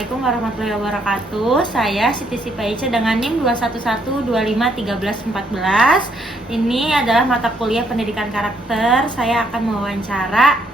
Assalamualaikum warahmatullahi wabarakatuh. Saya Siti Sipaica dengan NIM 211251314. Ini adalah mata kuliah pendidikan karakter. Saya akan mewawancara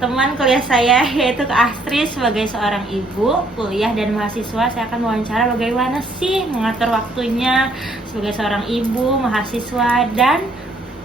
teman kuliah saya, yaitu Kak Astrid, sebagai seorang ibu, kuliah dan mahasiswa. Saya akan mewawancara bagaimana sih mengatur waktunya sebagai seorang ibu, mahasiswa, dan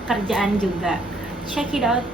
kerjaan juga. Check it out.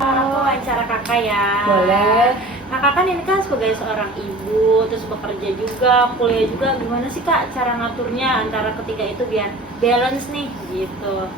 Aku wawancara kakak ya. Boleh. Kakak kan ini kan sebagai seorang ibu, terus bekerja juga, kuliah juga. Gimana sih Kak cara ngaturnya antara ketiga itu biar balance nih gitu?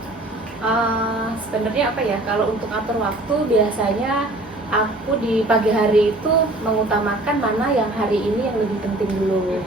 Sebenarnya apa ya, kalau untuk atur waktu biasanya aku di pagi hari itu mengutamakan mana yang hari ini yang lebih penting dulu.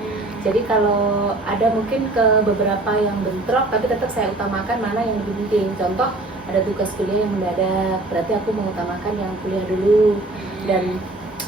Jadi kalau ada mungkin ke beberapa yang bentrok, tapi tetap saya utamakan mana yang lebih penting. Contoh, ada tugas kuliah yang mendadak, berarti aku mengutamakan yang kuliah dulu. Dan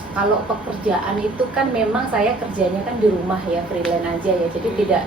kalau pekerjaan itu kan memang saya kerjanya kan di rumah ya, freelance aja ya. Jadi tidak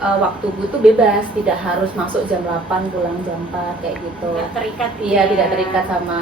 waktuku itu bebas, tidak harus masuk jam 8 pulang jam 4 kayak gitu. Nggak terikat gitu. Iya, Ya. tidak terikat sama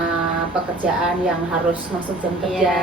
pekerjaan yang harus masuk jam kerja. Iya,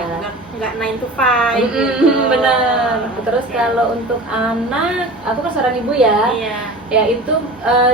nggak 9 to 5 gitu. Benar. Terus Oke. kalau untuk anak, aku kan seorang ibu ya. Iya. Ya itu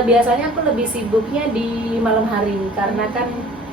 biasanya aku lebih sibuknya di malam hari karena kan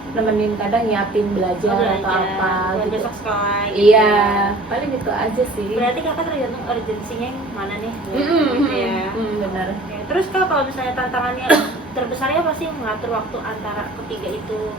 nemenin kadang nyiapin belajar atau apa buat gitu. besok sekolah gitu. Iya, paling gitu aja sih. Berarti kakak tergantung urgensinya yang mana nih? Mm-mm, Gitu ya. benar. Oke. Terus kalau misalnya tantangannya terbesarnya apa sih mengatur waktu antara ketiga itu?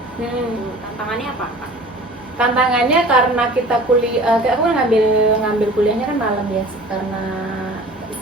Tantangannya apa Kak? Tantangannya karena kita kuliah, aku kan ngambil kuliahnya kan malam ya, karena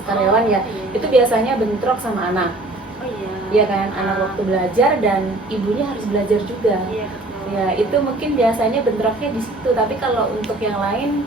karyawan ya. Iya. Itu biasanya bentrok sama anak. Oh iya. Iya kan, anak waktu belajar dan ibunya harus belajar juga. Iya betul. Ya itu mungkin biasanya bentroknya di situ. Tapi kalau untuk yang lain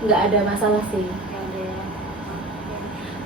nggak ada masalah sih. Ya udah. Oke.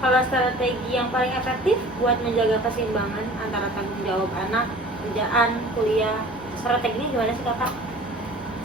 Kalau strategi yang paling efektif buat menjaga keseimbangan antara tanggung jawab anak, kerjaan, kuliah, strateginya gimana sih kakak?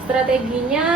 Strateginya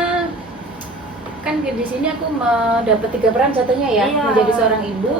kan di sini aku dapat 3 peran jatuhnya ya, Iya. menjadi seorang ibu,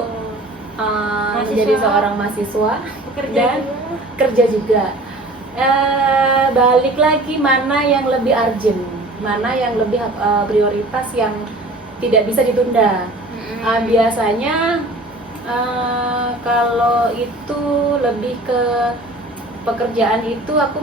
menjadi seorang mahasiswa, Bekerja dan juga. kerja juga. Balik lagi mana yang lebih urgent, mana yang lebih prioritas yang tidak bisa ditunda. Biasanya kalau itu lebih ke pekerjaan itu aku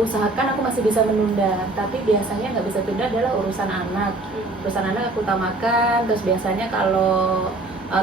usahakan aku masih bisa menunda, tapi biasanya nggak bisa tunda adalah urusan anak. Urusan anak aku utamakan. Terus biasanya kalau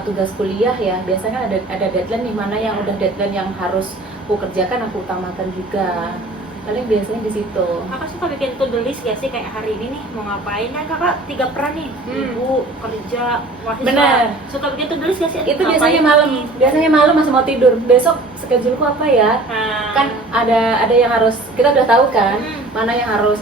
tugas kuliah ya biasanya ada deadline, di mana yang udah deadline yang harus aku kerjakan aku utamakan juga. Paling biasanya di situ. Kakak suka bikin to-do list gak sih, kayak hari ini nih mau ngapain? Kan kakak 3 peran nih, ibu, kerja, mahasiswa. Bener. Suka bikin to-do list gak sih? Itu Ngapain biasanya malam. nih? Biasanya malam masih mau tidur. Besok scheduleku apa ya? Nah, Kan ada yang harus kita udah tahu kan, Hmm. mana yang harus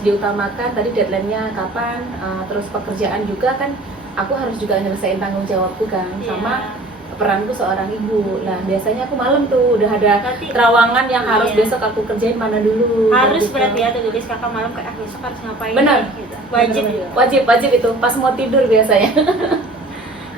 diutamakan. Tadi deadline-nya kapan, terus pekerjaan juga kan aku harus juga nyelesain tanggung jawabku kan, iya. sama peranku seorang ibu. Nah biasanya aku malam tuh udah ada Berarti- terawangan yang harus Iya. besok aku kerjain mana dulu. harus gitu. berarti ya to-do list kakak malam kayak besok harus ngapain? Bener. nih, gitu. Wajib. Bener. Wajib itu pas mau tidur biasanya.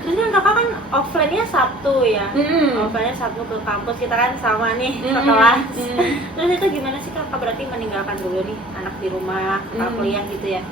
Terus kan kakak kan offline-nya Sabtu ya. Mm. Offline-nya Sabtu ke kampus, kita kan sama nih Mm. setelah. Mm. Terus itu gimana sih kakak, berarti meninggalkan dulu nih anak di rumah, kakak kuliah gitu ya?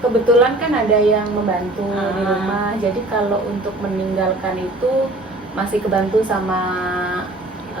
Kebetulan kan ada yang membantu di Ah. rumah, jadi kalau untuk meninggalkan itu masih kebantu sama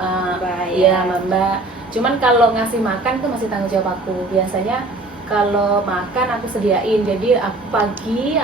Mbak, ya ya. Mbak. Cuman kalau ngasih makan tuh masih tanggung jawab aku. Biasanya kalau makan aku sediain, jadi aku pagi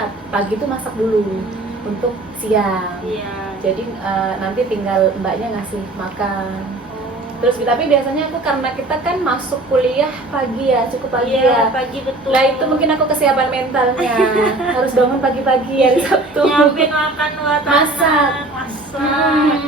tuh masak dulu untuk siang. Iya. Jadi nanti tinggal mbaknya ngasih makan. Terus tapi biasanya aku karena kita kan masuk kuliah pagi ya, cukup pagi Iya, ya. pagi betul. Lah itu mungkin aku kesiapan mentalnya. Harus bangun pagi-pagi hari Sabtu. Nyiapin makan buat Masak. anak, masak.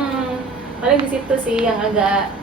Paling di situ sih yang agak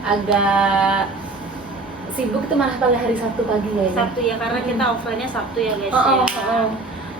sibuk itu malah pada hari Sabtu pagi ya. Sabtu ya, karena kita offline-nya Sabtu ya guys Oh, ya. oh.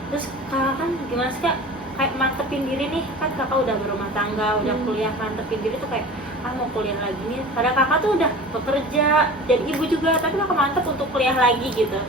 Terus kakak kan gimana sih kak, kayak mantepin diri nih, kan kakak udah berumah tangga, udah kuliah, mantepin diri tuh kayak mau kuliah lagi nih, padahal kakak tuh udah bekerja dan ibu juga, tapi kakak mantep untuk kuliah lagi gitu,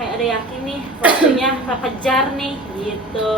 kayak ada yakin nih waktunya kekejar nih gitu.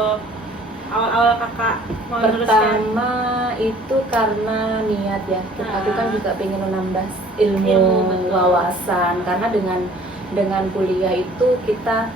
Awal-awal kakak mau meneruskan. Pertama itu karena niat ya. Aku kan juga pengen menambah ilmu Ilmu, betul. wawasan, karena dengan dengan kuliah itu kita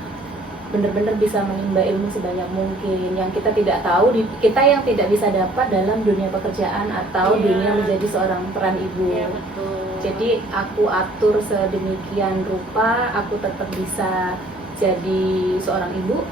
benar-benar bisa menimba ilmu sebanyak mungkin yang kita tidak tahu, kita yang tidak bisa dapat dalam dunia pekerjaan atau Iya. dunia menjadi seorang peran ibu. Iya, betul. Jadi aku atur sedemikian rupa, aku tetap bisa jadi seorang ibu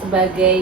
sebagai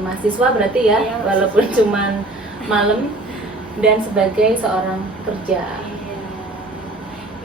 mahasiswa berarti ya, Iya, walaupun mahasiswa. cuman malam, dan sebagai seorang kerja. Iya.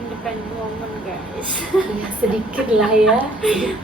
Independent woman, guys. Ya, sedikit lah ya,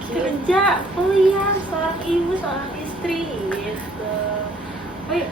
Kerja, kuliah, seorang ibu, seorang istri gitu. Oh, iya.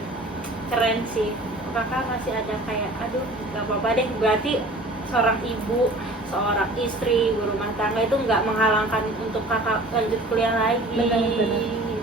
Keren sih. Kakak masih ada kayak, aduh, nggak apa-apa deh. Berarti seorang ibu, seorang istri, ibu rumah tangga itu nggak menghalangkan untuk kakak lanjut kuliah lagi. Benar.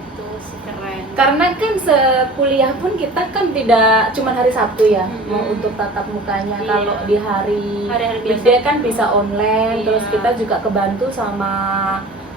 Itu sih keren. Karena kan sekuliah pun kita kan tidak cuma hari Sabtu ya, Mm-mm. mau untuk tatap mukanya. Iya. Kalau di hari-hari biasa weekday kan bisa online, Iya. terus kita juga kebantu sama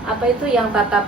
apa itu yang tatap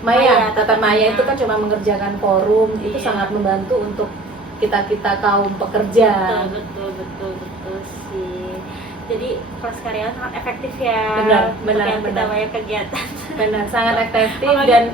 maya. Tatap maya itu kan cuma mengerjakan forum, itu Iya. sangat membantu untuk kita kaum pekerja. Betul sih. Jadi kelas karyawan sangat efektif ya. Benar, Untuk yang kita benar. banyak kegiatan. Benar, sangat efektif Apalagi- dan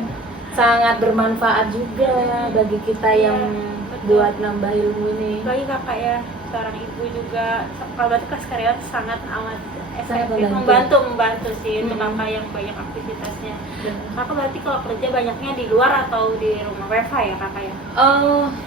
sangat bermanfaat juga bagi kita yang betul. buat nambah ilmu ini. Bagi kakak ya, seorang ibu juga. Kalau berarti kelas karyawan sangat amat Sangat efektif, membantu. membantu sih untuk kakak yang banyak aktivitasnya. Kakak berarti kalau kerja banyaknya di luar atau di rumah WFH ya kakak ya?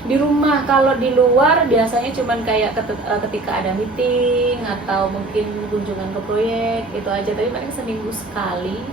Di rumah, kalau di luar biasanya cuman kayak ketika ada meeting atau mungkin kunjungan ke proyek itu aja, tapi paling seminggu sekali,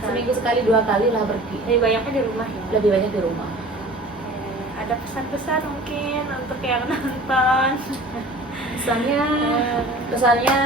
seminggu sekali 2 kali lah pergi. Lebih banyaknya di rumah ya? Lebih banyak di rumah. Ada pesan-pesan mungkin untuk yang nonton? Pesannya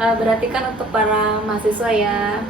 berarti kan untuk para mahasiswa ya,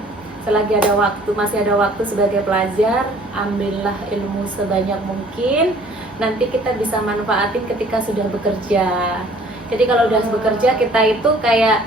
selagi ada waktu, masih ada waktu sebagai pelajar, ambillah ilmu sebanyak mungkin. Nanti kita bisa manfaatin ketika sudah bekerja. Jadi kalau udah bekerja, kita itu kayak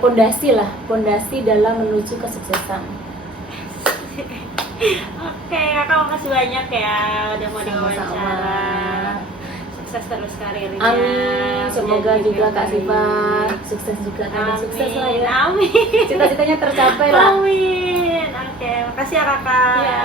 pondasi dalam menuju kesuksesan. Oke, kakak makasih banyak ya udah mau diwawancara. Sama-sama. Sukses terus karirnya. Amin. Semoga Jadi juga yang Kak Siva baik. sukses juga, kan Amin. sukses lah ya. Amin. Cita-citanya tercapai lah. Amin. Oke, makasih ya kakak. Iya.